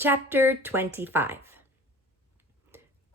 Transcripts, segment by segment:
Chapter 25.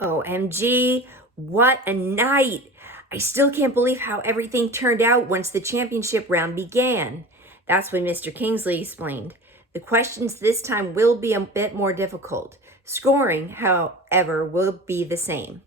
OMG, what a night! I still can't believe how everything turned out once the championship round began. That's when Mr. Kingsley explained. The questions this time will be a bit more difficult. Scoring, however, will be the same.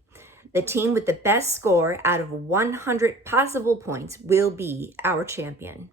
The team with the best score out of 100 possible points will be our champion.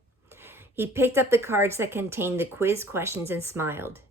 He picked up the cards that contained the quiz questions and smiled.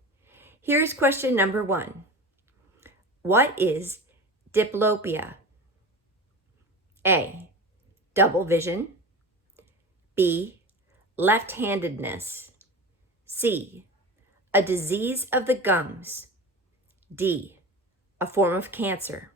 Here's question number 1. What is diplopia? A. Double vision. B. Left-handedness. C. A disease of the gums. D. A form of cancer.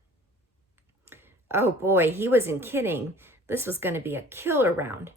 Oh boy, he wasn't kidding. This was going to be a killer round.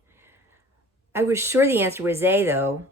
I was sure the answer was A, though.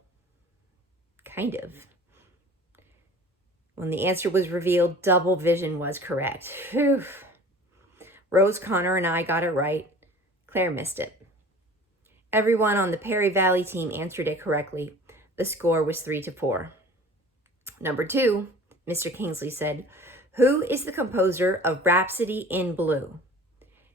Kind of. When the answer was revealed, double vision was correct. Whew. Rose, Connor, and I got it right. Claire missed it. Everyone on the Perry Valley team answered it correctly. The score was 3-4. Number 2, Mr. Kingsley said, who is the composer of Rhapsody in Blue?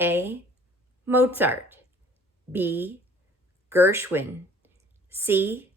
A. Mozart. B. Gershwin. C.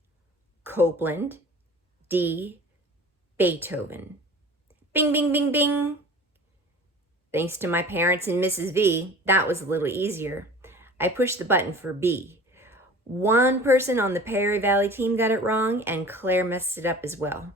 Copland. D. Beethoven. Bing, bing, bing, bing. Thanks to my parents and Mrs. V, that was a little easier. I pushed the button for B. One person on the Perry Valley team got it wrong, and Claire messed it up as well.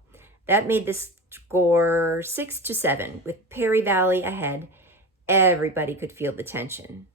That made the score 6-7, with Perry Valley ahead. Everybody could feel the tension.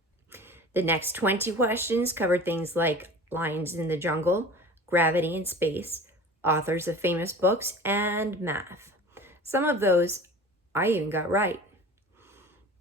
The next 20 questions covered things like lions in the jungle, gravity in space, authors of famous books, and math. Some of those I even got right.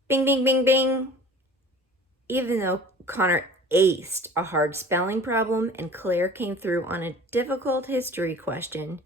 Bing, bing, bing, bing. Even though Connor aced a hard spelling problem and Claire came through on a difficult history question,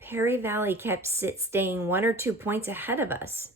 Perry Valley kept staying 1 or 2 points ahead of us.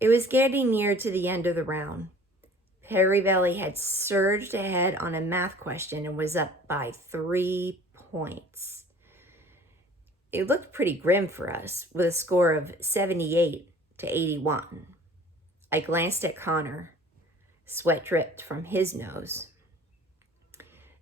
It was getting near to the end of the round. Perry Valley had surged ahead on a math question and was up by 3 points. It looked pretty grim for us, with a score of 78-81. I glanced at Connor. Sweat dripped from his nose.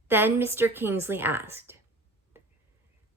Then Mr. Kingsley asked,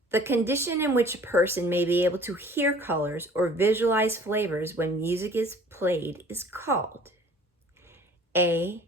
the condition in which a person may be able to hear colors or visualize flavors when music is played is called A.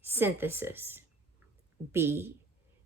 Synthesis. B.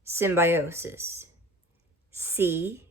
Symbiosis. C.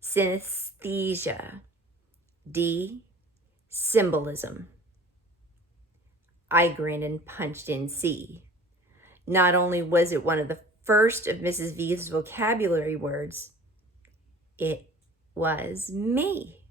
Synesthesia. D. Symbolism. I grinned and punched in C. Not only was it one of the first of Mrs. V's vocabulary words, it was me.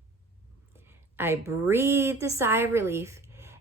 I breathed a sigh of relief,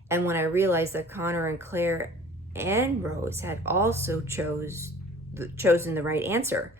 and when I realized that Connor and Claire and Rose had also chosen the right answer.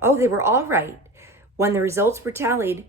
Oh, they were all right. When the results were tallied,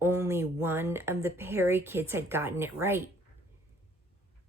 only one of the Perry kids had gotten it right.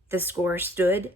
The score stood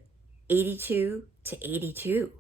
82-82.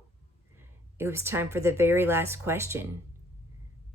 It was time for the very last question.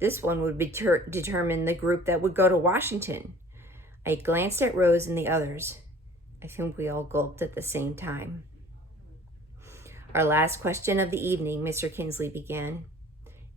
This one would determine the group that would go to Washington. I glanced at Rose and the others. I think we all gulped at the same time. Our last question of the evening, Mr. Kingsley began,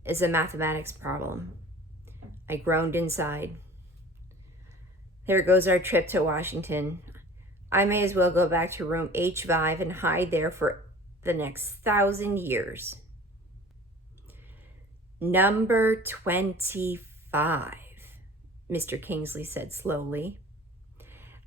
is a mathematics problem. I groaned inside. There goes our trip to Washington. I may as well go back to room H5 and hide there for the next 1,000 years. Number 25, Mr. Kingsley said slowly.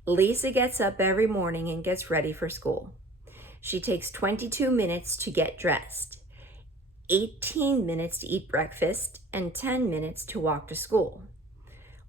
Lisa gets up every morning and gets ready for school. She takes 22 minutes to get dressed, 18 minutes to eat breakfast, and 10 minutes to walk to school.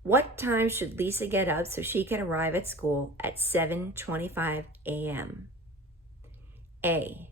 What time should Lisa get up so she can arrive at school at 7:25 a.m.? A.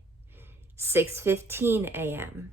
6:15 a.m.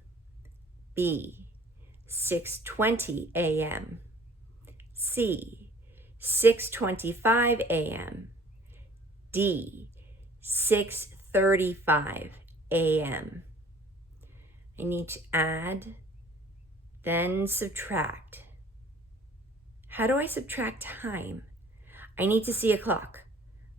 B. 6:20 a.m. C. 6:25 a.m. D. 6:35 a.m. I need to add, then subtract. How do I subtract time? I need to see a clock.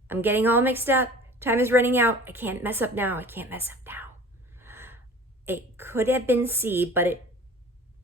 I'm getting all mixed up. Time is running out. I can't mess up now. I can't mess up now. It could have been C, but it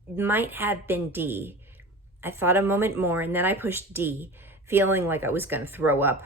might have been D. I thought a moment more and then I pushed D, feeling like I was going to throw up.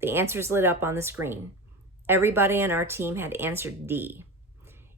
The answers lit up on the screen. Everybody on our team had answered D.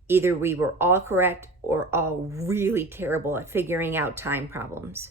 Either we were all correct or all really terrible at figuring out time problems.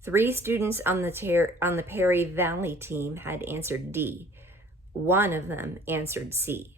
3 students on the Perry Valley team had answered D. One of them answered C.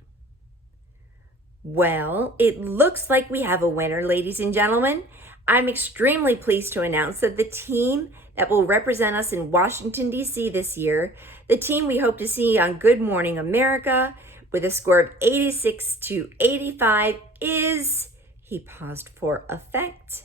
Well, it looks like we have a winner, ladies and gentlemen. I'm extremely pleased to announce that the team that will represent us in Washington, D.C. this year, the team we hope to see on Good Morning America, with a score of 86 to 85 is, he paused for effect,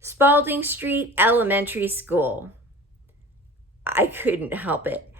Spalding Street Elementary School. I couldn't help it.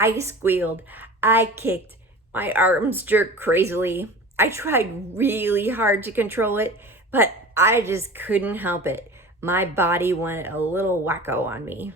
I squealed. I kicked. My arms jerked crazily. I tried really hard to control it, but I just couldn't help it. My body went a little wacko on me.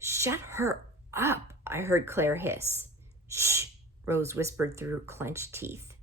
Shut her up, I heard Claire hiss. Shh, Rose whispered through clenched teeth.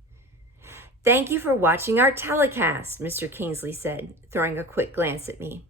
Thank you for watching our telecast, Mr. Kingsley said, throwing a quick glance at me.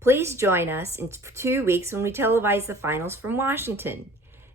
Please join us in 2 weeks when we televise the finals from Washington.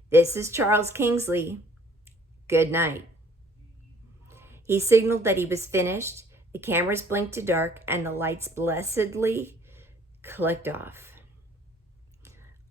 This is Charles Kingsley. Good night. He signaled that he was finished. The cameras blinked to dark and the lights blessedly clicked off.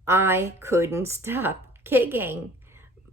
I couldn't stop kicking.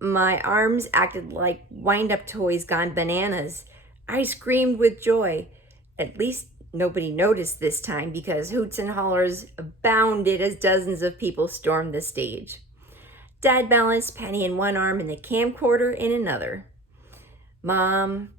My arms acted like wind-up toys gone bananas. I screamed with joy. At least nobody noticed this time because hoots and hollers abounded as dozens of people stormed the stage. Dad balanced Penny in one arm and the camcorder in another. Mom,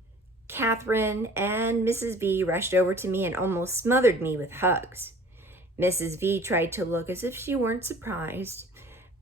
Catherine, and Mrs. V rushed over to me and almost smothered me with hugs. Mrs. V tried to look as if she weren't surprised,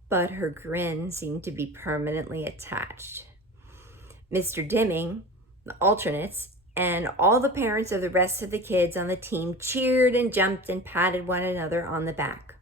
but her grin seemed to be permanently attached. Mr. Dimming, the alternates, and all the parents of the rest of the kids on the team cheered and jumped and patted one another on the back.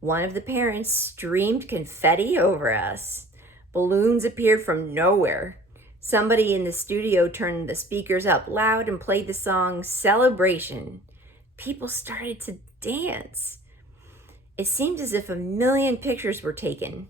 One of the parents streamed confetti over us. Balloons appeared from nowhere. Somebody in the studio turned the speakers up loud and played the song Celebration. People started to dance. It seemed as if 1,000,000 pictures were taken.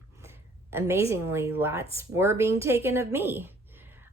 Amazingly, lots were being taken of me.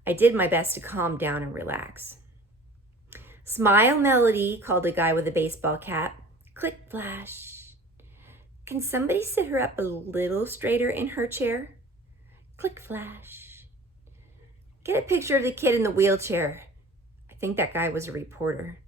I did my best to calm down and relax. Smile, Melody, called a guy with a baseball cap. Click, flash. Can somebody sit her up a little straighter in her chair? Click, flash. Get a picture of the kid in the wheelchair. I think that guy was a reporter.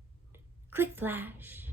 Click, flash.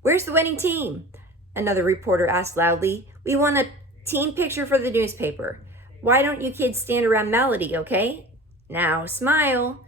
Where's the winning team? Another reporter asked loudly. We want a team picture for the newspaper. Why don't you kids stand around Melody, okay? Now smile.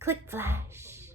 Click, flash.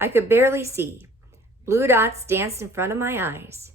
I could barely see. Blue dots danced in front of my eyes.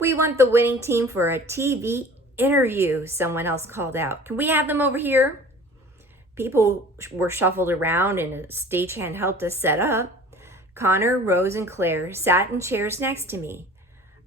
We want the winning team for a TV interview, someone else called out. Can we have them over here? People were shuffled around and a stagehand helped us set up. Connor, Rose, and Claire sat in chairs next to me.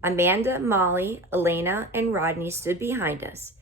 Amanda, Molly, Elena, and Rodney stood behind us.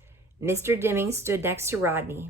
Mr. Dimming stood next to Rodney.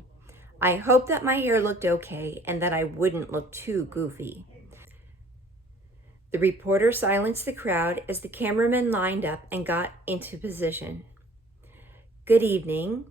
I hoped that my hair looked okay and that I wouldn't look too goofy. The reporter silenced the crowd as the cameramen lined up and got into position. Good evening.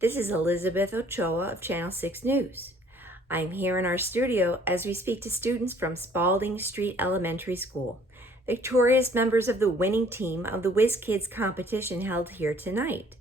This is Elizabeth Ochoa of Channel 6 News. I'm here in our studio as we speak to students from Spalding Street Elementary School, victorious members of the winning team of the Whiz Kids competition held here tonight.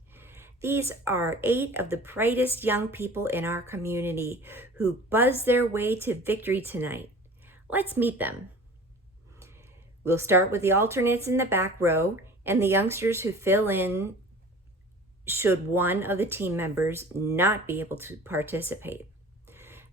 These are 8 of the brightest young people in our community who buzzed their way to victory tonight. Let's meet them. We'll start with the alternates in the back row and the youngsters who fill in should one of the team members not be able to participate.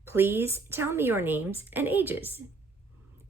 Please tell me your names and ages,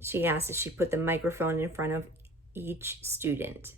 she asked as she put the microphone in front of each student.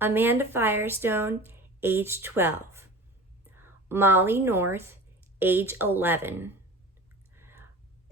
Amanda Firestone, age 12. Molly North, age 11.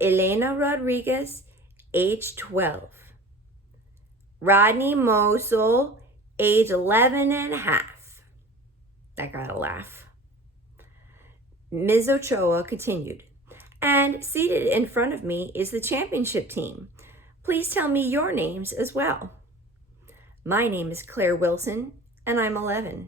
Elena Rodriguez, age 12. Rodney Mosel, age 11 and a half. That got a laugh. Ms. Ochoa continued, and seated in front of me is the championship team. Please tell me your names as well. My name is Claire Wilson, and I'm 11,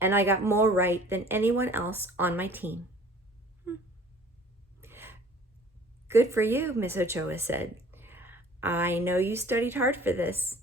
and I got more right than anyone else on my team. Good for you, Miss Ochoa said. I know you studied hard for this.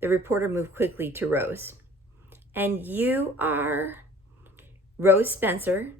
The reporter moved quickly to Rose. And you are? Rose Spencer,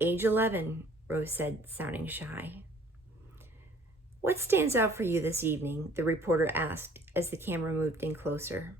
age 11, Rose said, sounding shy. What stands out for you this evening? The reporter asked as the camera moved in closer.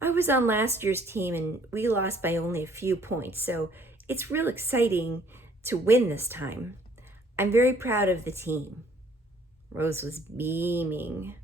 I was on last year's team and we lost by only a few points, so it's real exciting to win this time. I'm very proud of the team. Rose was beaming.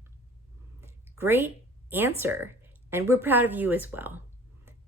Great answer, and we're proud of you as well,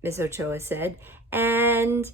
Miss Ochoa said. And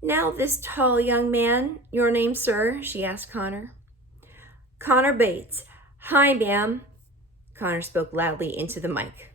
now this tall young man, your name, sir? She asked Connor. Connor Bates. Hi, ma'am. Connor spoke loudly into the mic.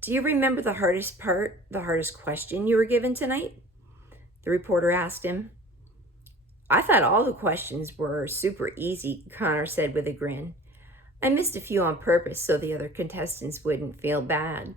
Do you remember the hardest question you were given tonight? The reporter asked him. I thought all the questions were super easy, Connor said with a grin. I missed a few on purpose so the other contestants wouldn't feel bad.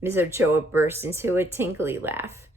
Ms. Ochoa burst into a tinkly laugh.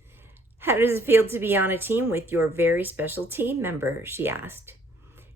How does it feel to be on a team with your very special team member? She asked.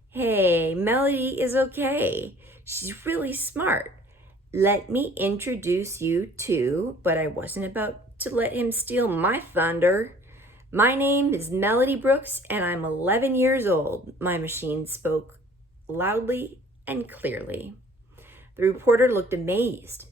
Hey, Melody is okay. She's really smart. Let me introduce you to, but I wasn't about to let him steal my thunder. My name is Melody Brooks, and I'm 11 years old. My machine spoke loudly and clearly. The reporter looked amazed.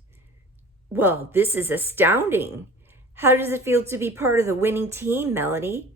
Well, this is astounding. How does it feel to be part of the winning team, Melody?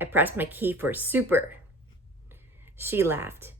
I pressed my key for super. She laughed.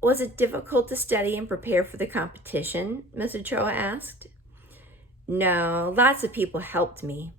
Was it difficult to study and prepare for the competition? Miss Ochoa asked. No, lots of people helped me.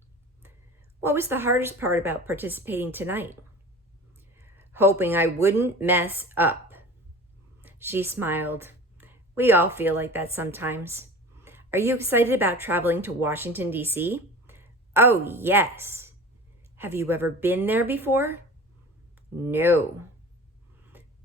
What was the hardest part about participating tonight? Hoping I wouldn't mess up. She smiled. We all feel like that sometimes. Are you excited about traveling to Washington, D.C.? Oh, yes. Have you ever been there before? No.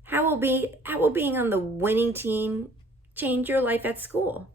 How will being on the winning team change your life at school?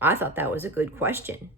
I thought that was a good question.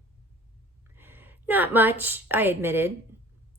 Not much, I admitted.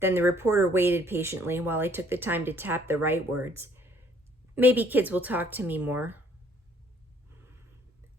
Then the reporter waited patiently while I took the time to tap the right words. Maybe kids will talk to me more.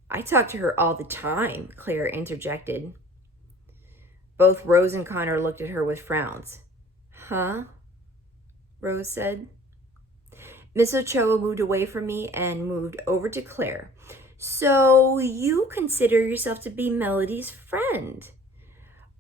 I talk to her all the time, Claire interjected. Both Rose and Connor looked at her with frowns. Huh? Rose said. Miss Ochoa moved away from me and moved over to Claire. So you consider yourself to be Melody's friend?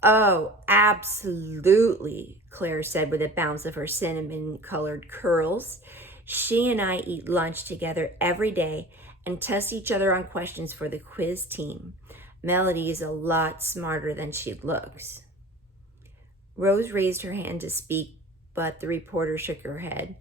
Oh, absolutely, Claire said with a bounce of her cinnamon-colored curls. She and I eat lunch together every day and test each other on questions for the quiz team. Melody is a lot smarter than she looks. Rose raised her hand to speak, but the reporter shook her head.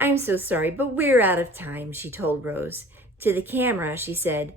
I'm so sorry, but we're out of time, she told Rose. To the camera, she said,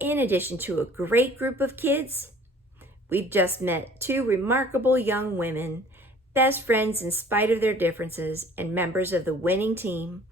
in addition to a great group of kids, we've just met two remarkable young women, best friends in spite of their differences, and members of the winning team,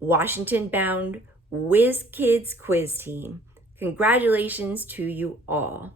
Washington-bound Whiz Kids Quiz Team. Congratulations to you all.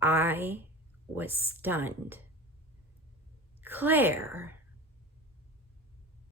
I was stunned. Claire,